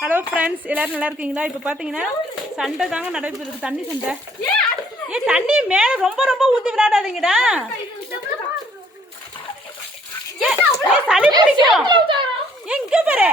Hello friends, எல்லாரும் நல்லா இருக்கீங்களா? இப்போ பார்த்தீங்கன்னா சண்டை தாங்க நடைபெறுது, தண்ணி சண்டை. தண்ணி மேலே ரொம்ப ரொம்ப ஊற்றி விளையாடாதீங்கடா, சளி பிடிக்கும். இங்கே பாரு,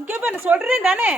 இங்கே பாரு, சொல்றேன் தானே.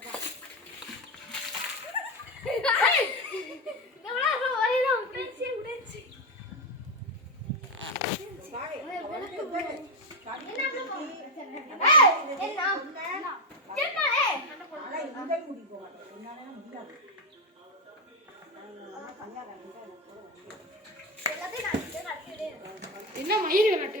என்ன மயிர் விளையாட்டு?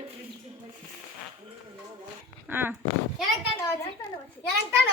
எனக்கு தான்